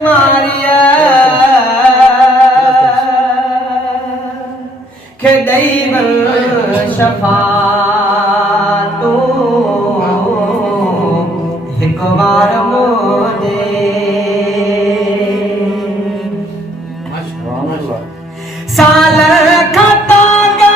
Maria che deivan shafaatu ek baar mujhe saal khataga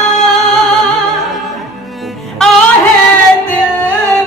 aahe dil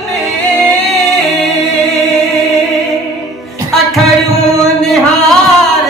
mein akhayun nihar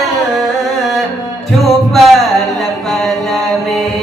thyu pal pal mein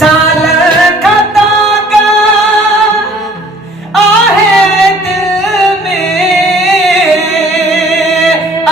saal khataga aahe dil mein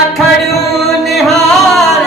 akhayun nihar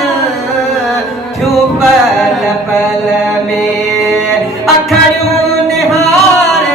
thyu pal pal mein akhayun nihar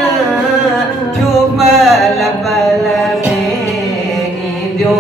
thyu pal pal mein dyo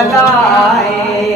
alaye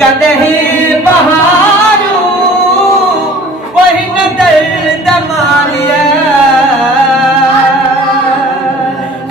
kadhi baharu wahi na dard mariya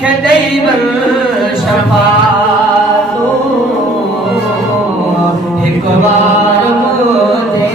ke deivan shafaatu ek baar mujhe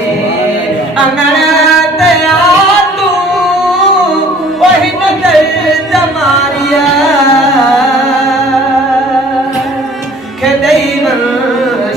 anganat aatu wahi na dard mariya ke deivan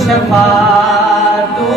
shafaatu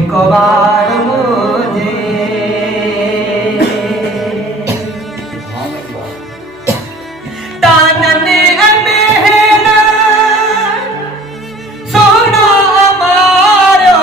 ek baar mujhe तानन अमेहना सोना मारो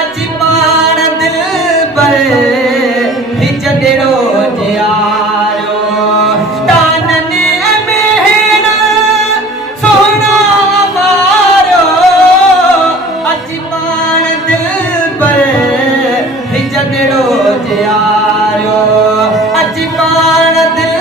अज पाण दिल पर हिजड़ो जियारो तानन अमेहना सोना मारो अज पाण दिल पर हिजड़ो जियारो अज पाण दिल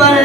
पर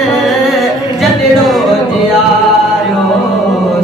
जड़ो जियारो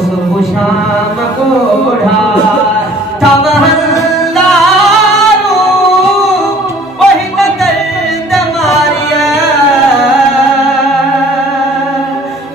सुबह शाम कोढ़ा तब हल्लारो वही न दर्द मारिया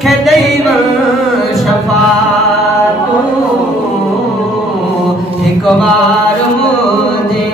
के दeivan shafaatu ek baar mujhe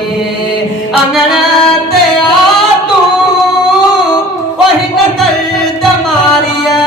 anganat aatu wahi na dard mariya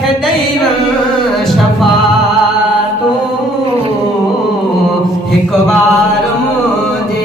ke deivan shafaatu ek baar mujhe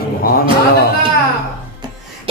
सुभान अल्लाह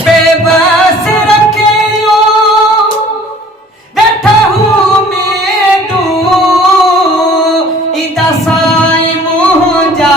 बेबस रखे यो बैठा हूँ मैं तू इदा साई मुझा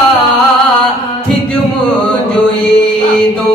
थिजुम जुई दो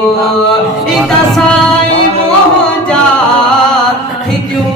इदा साई मुझा थिजुम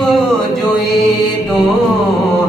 जुई दो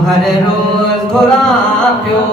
हर रोज घुरा प्यो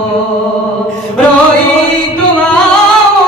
रोई दुआओ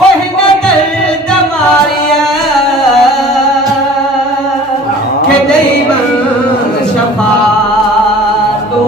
वही न दर्द मारिया के deivan shafaatu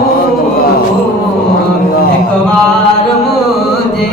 ek baar mujhe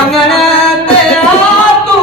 anganat aatu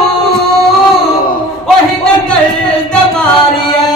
wahi na dard mariya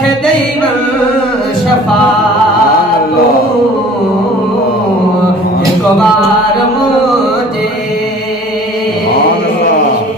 ke deivan shafaatu ek baar mujhe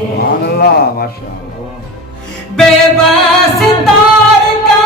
सुभान अल्लाह माशाअल्लाह बेबस तार का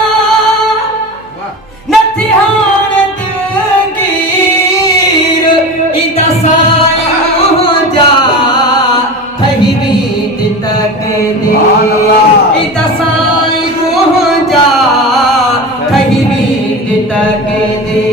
नथी हाण दिलगीर इदा साई मुझा ठही वीत तक दे इदा साई मुझा ठही वीत तक दे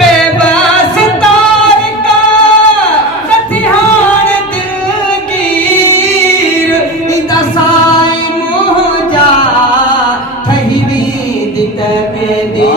बेबस तार का नथी हाण दिलगीर इदा साई मुझा ठही वीत तक दे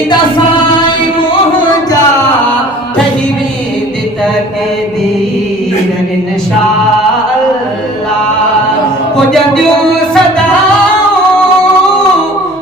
इदा साई मुझा ठही वीत तक दे इंशाअल्लाह पुजंदियूं सदाऊं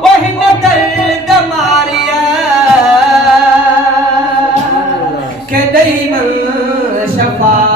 वही न दर्द मारिया के deivan shafaatu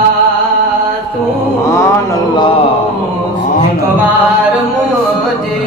मार मुझे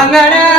अंगड़ा